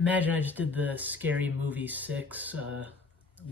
Imagine I just did the Scary Movie 6.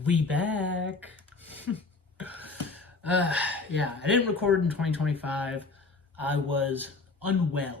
We back. Yeah, I didn't record in 2025. I was unwell.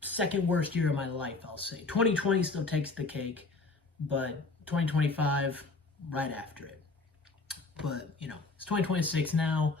Second worst year of my life, I'll say. 2020 still takes the cake, but 2025 right after it. But, it's 2026 now.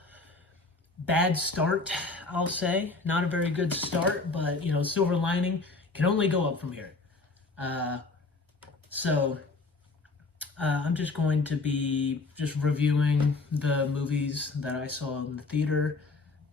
Bad start, I'll say. Not a very good start, but, silver lining can only go up from here. I'm just going to be reviewing the movies that I saw in the theater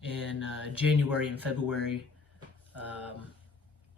in January and February.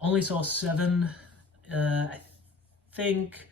Only saw 7. I think,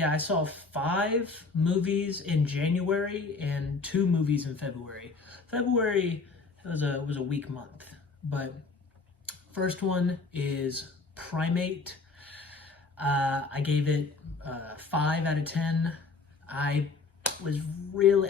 I saw 5 movies in January and 2 movies in February. February was a weak month, but first one is Primate. I gave it 5 out of 10. I was really,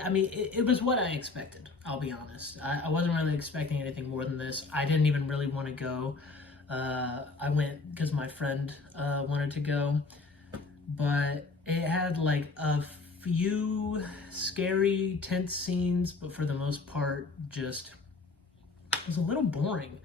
it was what I expected, I'll be honest. I wasn't really expecting anything more than this. I didn't even really want to go. I went because my friend wanted to go, but it had like a few scary, tense scenes, but for the most part, it was a little boring.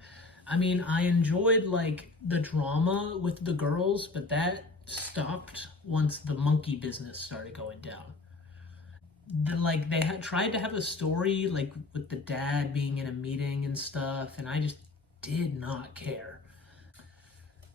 I enjoyed like the drama with the girls, but that stopped once the monkey business started going down. They had tried to have a story like with the dad being in a meeting and stuff, and I just did not care.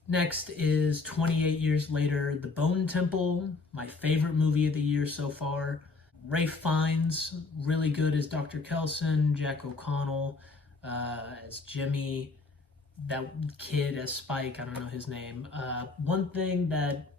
Next is 28 Years Later, The Bone Temple, my favorite movie of the year so far. Ralph Fiennes, really good as Dr. Kelson, Jack O'Connell as Jimmy, that kid as Spike, I don't know his name. One thing that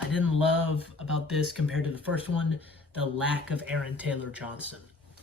I didn't love about this compared to the first one, the lack of Aaron Taylor Johnson.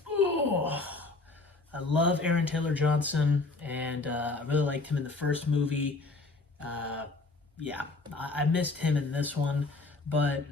Oh, I love Aaron Taylor Johnson, and I really liked him in the first movie. I missed him in this one, but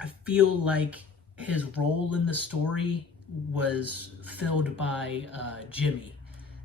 I feel like his role in the story was filled by Jimmy.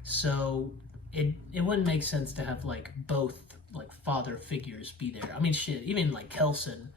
So it wouldn't make sense to have like both like father figures be there. Even like Kelson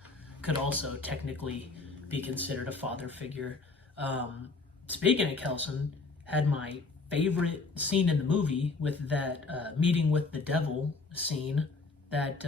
could also technically be considered a father figure. Speaking of Kelson, had my favorite scene in the movie with that meeting with the devil scene. That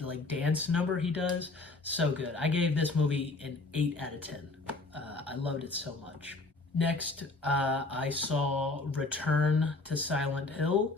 like dance number he does, so good. I gave this movie an 8 out of 10. I loved it so much. Next, I saw Return to Silent Hill.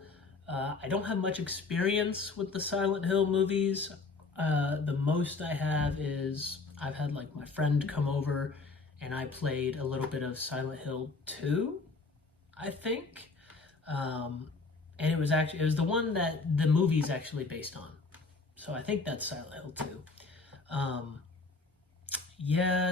I don't have much experience with the Silent Hill movies. The most I have is I've had like my friend come over and I played a little bit of Silent Hill 2, I think. And it was the one that the movie's actually based on. So I think that's Silent Hill 2.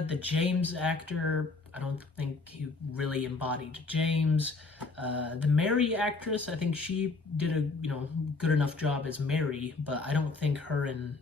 The James actor, I don't think he really embodied James. The Mary actress, I think she did a good enough job as Mary, but I don't think her and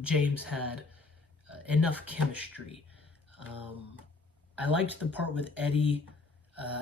James had enough chemistry. I liked the part with Eddie.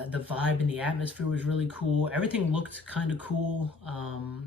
The vibe and the atmosphere was really cool. Everything looked kind of cool.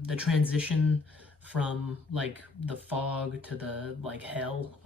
The transition from like the fog to the like hell,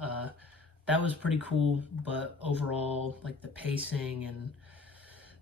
that was pretty cool. But overall, like the pacing and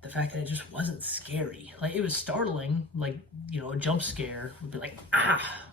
the fact that it just wasn't scary. Like it was startling, like a jump scare would be like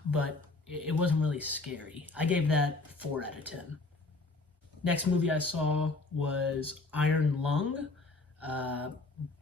but it wasn't really scary. I gave that 4 out of 10. Next movie I saw was Iron Lung.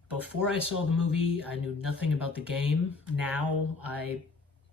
Before I saw the movie, I knew nothing about the game. Now, I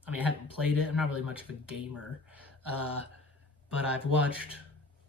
haven't played it. I'm not really much of a gamer. But I've watched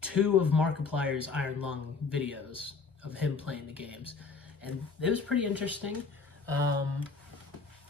2 of Markiplier's Iron Lung videos of him playing the games. And it was pretty interesting.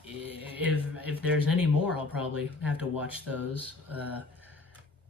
If there's any more, I'll probably have to watch those.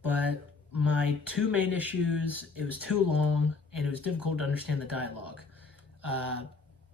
But my 2 main issues, it was too long, and it was difficult to understand the dialogue.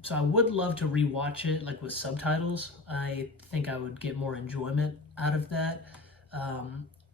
So I would love to rewatch it like with subtitles. I think I would get more enjoyment out of that.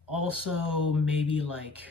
Also, maybe like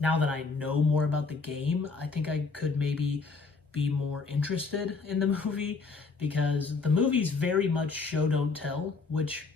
now that I know more about the game, I think I could maybe be more interested in the movie, because the movie's very much show don't tell, which,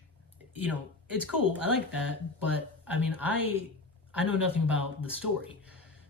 it's cool. I like that, but I mean, I know nothing about the story,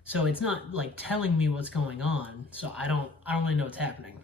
so it's not like telling me what's going on. So I don't really know what's happening.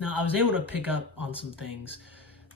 Now I was able to pick up on some things,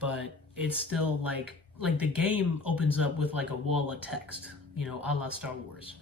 but it's still like the game opens up with like a wall of text, you know, a la Star Wars,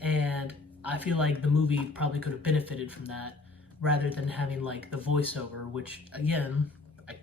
and I feel like the movie probably could have benefited from that rather than having like the voiceover, which again I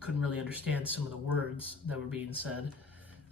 couldn't really understand some of the words that were being said.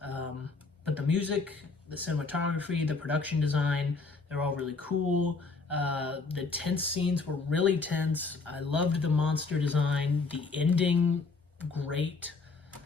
But the music, the cinematography, the production design, they're all really cool. The tense scenes were really tense. I loved the monster design. The ending, great.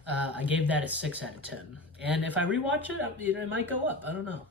I gave that a 6 out of 10. And if I rewatch it, it might go up. I don't know.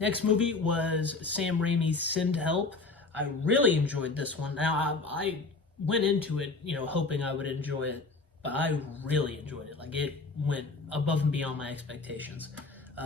Next movie was Sam Raimi's Send Help. I really enjoyed this one. Now, I went into it, you know, hoping I would enjoy it, but I really enjoyed it. Like, it went above and beyond my expectations.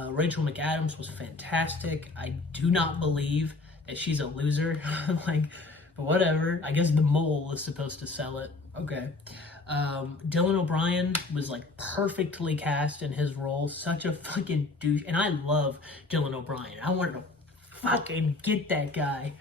Rachel McAdams was fantastic. I do not believe that she's a loser. Like, but whatever. I guess the mole is supposed to sell it. Okay. Dylan O'Brien was like perfectly cast in his role. Such a fucking douche. And I love Dylan O'Brien. I wanted to fucking get that guy.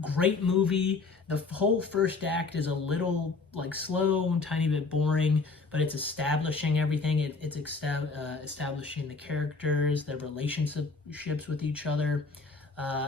Great movie. The whole first act is a little like slow and tiny bit boring, but it's establishing everything. It's establishing the characters, their relationships with each other.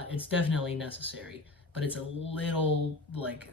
It's definitely necessary, but it's a little like,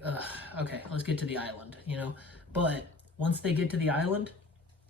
okay, let's get to the island, you know? But once they get to the island,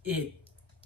it's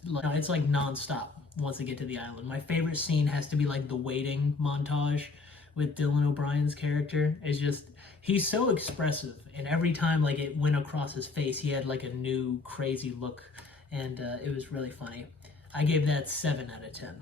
like nonstop once they get to the island. My favorite scene has to be like the waiting montage with Dylan O'Brien's character. It's just, he's so expressive, and every time like it went across his face, he had like a new crazy look, and it was really funny. I gave that 7 out of 10.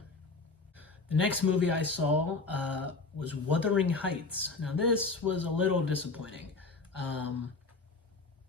The next movie I saw was Wuthering Heights. Now this was a little disappointing.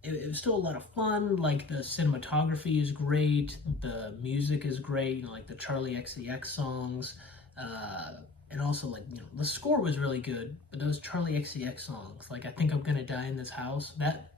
It was still a lot of fun. Like, the cinematography is great, the music is great, you know, like the Charlie XCX songs, and also, like, you know, the score was really good. But those Charlie XCX songs, like I Think I'm Gonna Die in This House, that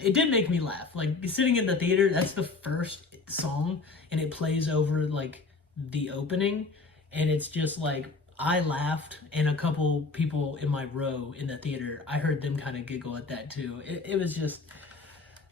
it did make me laugh. Like, sitting in the theater, that's the first song, and it plays over like the opening, and it's just like, I laughed, and a couple people in my row in the theater, I heard them kind of giggle at that too. It was just,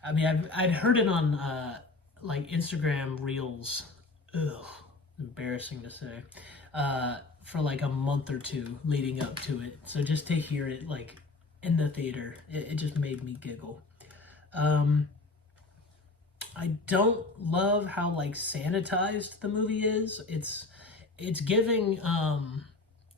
I mean, I'd heard it on like Instagram Reels, ugh, embarrassing to say, for like a month or two leading up to it. So just to hear it like in the theater, it just made me giggle. I don't love how like sanitized the movie is. It's giving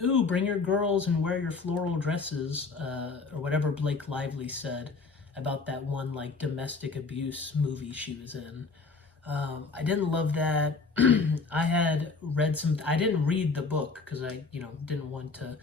ooh, bring your girls and wear your floral dresses, or whatever Blake Lively said about that one like domestic abuse movie she was in. I didn't love that. I didn't read the book because I, you know, didn't want to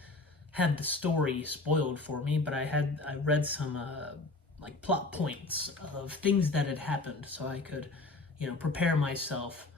have the story spoiled for me, but I read some like plot points of things that had happened so I could, you know, prepare myself.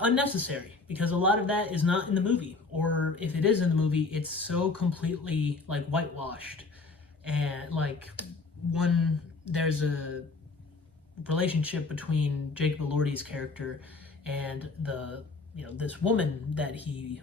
Unnecessary, because a lot of that is not in the movie, or if it is in the movie, it's so completely like whitewashed. And like, there's a relationship between Jacob Elordi's character and this woman that he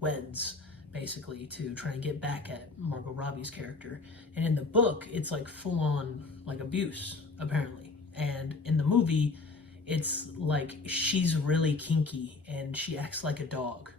weds, basically to try and get back at Margot Robbie's character. And in the book, it's like full on like abuse apparently, and in the movie, it's like she's really kinky and she acts like a dog,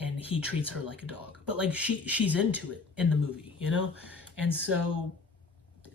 and he treats her like a dog. But like she's into it in the movie, you know? And so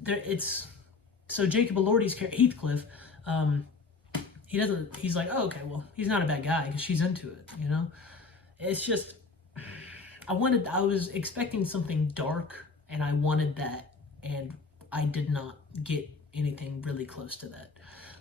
Jacob Elordi's character, Heathcliff, he's like, oh, okay, well, he's not a bad guy because she's into it, you know? It's just, I was expecting something dark, and I wanted that, and I did not get anything really close to that.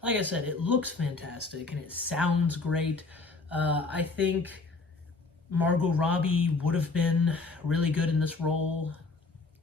Like I said, it looks fantastic and it sounds great. I think Margot Robbie would have been really good in this role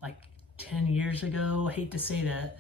like 10 years ago. I hate to say that,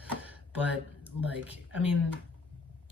but like, I mean,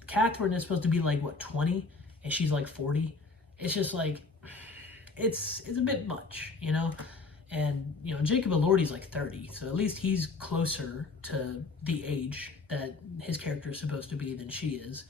Catherine is supposed to be like, what, 20? And she's like 40. It's just like, it's a bit much, you know? And, you know, Jacob Elordi's like 30, so at least he's closer to the age that his character is supposed to be than she is.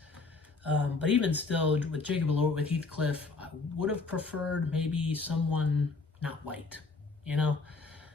But even still, with Jacob Elordi, with Heathcliff, would have preferred maybe someone not white, you know?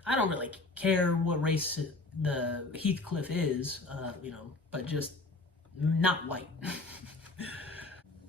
I don't really care what race the Heathcliff is, but just not white.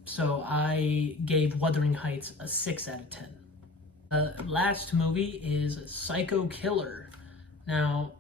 So I gave Wuthering Heights a 6 out of 10. The last movie is Psycho Killer. Now,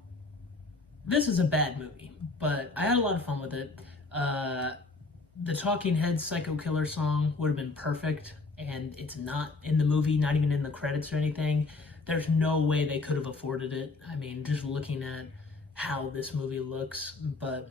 this is a bad movie, but I had a lot of fun with it. The Talking Heads Psycho Killer song would have been perfect, and it's not in the movie, not even in the credits or anything. There's no way they could have afforded it. I mean, just looking at how this movie looks, but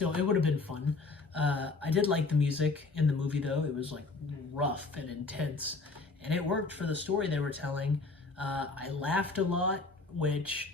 it would have been fun. I did like the music in the movie, though. It was like rough and intense, and it worked for the story they were telling. I laughed a lot, which,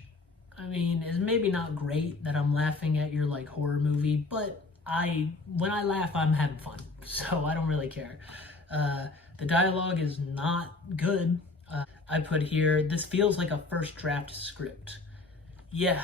I mean, is maybe not great that I'm laughing at your like horror movie, but when I laugh, I'm having fun, so I don't really care. The dialogue is not good. I put here, this feels like a first draft script. Yeah,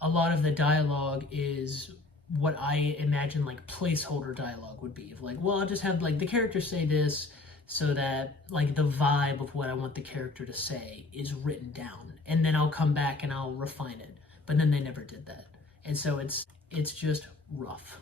a lot of the dialogue is what I imagine like placeholder dialogue would be. Of like, well, I'll just have like the character say this so that like the vibe of what I want the character to say is written down, and then I'll come back and I'll refine it. But then they never did that, and so it's just rough.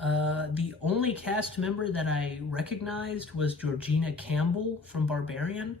The only cast member that I recognized was Georgina Campbell from Barbarian,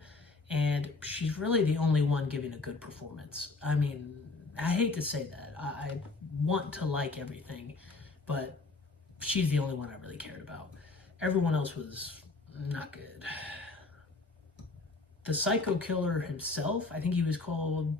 and she's really the only one giving a good performance. I mean, I hate to say that. I want to like everything, but she's the only one I really cared about. Everyone else was not good. The Psycho Killer himself, I think he was called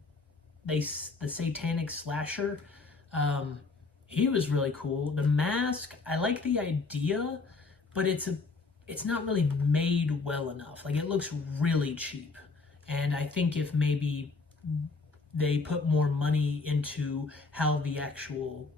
the Satanic Slasher. He was really cool. The mask, I like the idea, but it's not really made well enough. Like, it looks really cheap. And I think if maybe they put more money into how the actual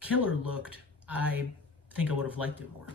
killer looked, I think I would have liked it more.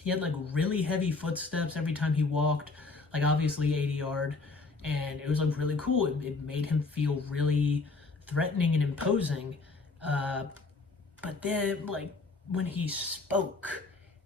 He had like really heavy footsteps every time he walked, like obviously 80 yard, and it was like really cool. It made him feel really threatening and imposing. But then, like, when he spoke,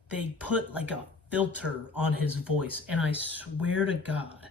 they put like a filter on his voice, and I swear to God,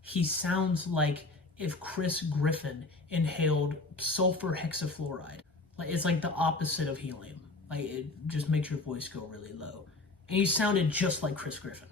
he sounds like if Chris Griffin inhaled sulfur hexafluoride. Like, it's like the opposite of helium. Like, it just makes your voice go really low. And he sounded just like Chris Griffin.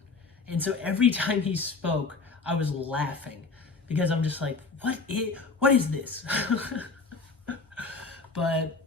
And so every time he spoke, I was laughing because I'm just like, what is this? But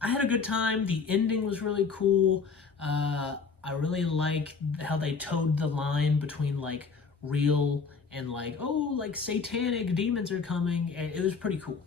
I had a good time. The ending was really cool. I really like how they towed the line between like real and like, oh, like satanic demons are coming. And it was pretty cool.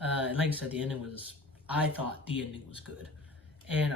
And like I said, I thought the ending was good. And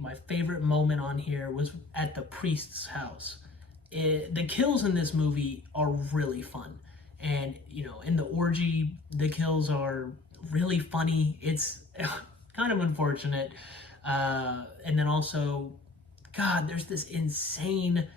my favorite moment on here was at the priest's house. The kills in this movie are really fun. And, in the orgy, the kills are really funny. It's kind of unfortunate. And then also, God, there's this insane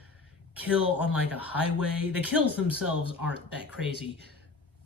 kill on like a highway. The kills themselves aren't that crazy,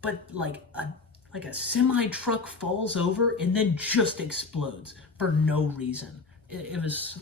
but like a semi truck falls over and then just explodes for no reason. It was,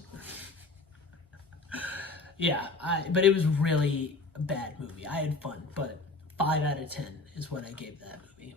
yeah. But it was really a bad movie. I had fun, but 5 out of 10 is what I gave that movie.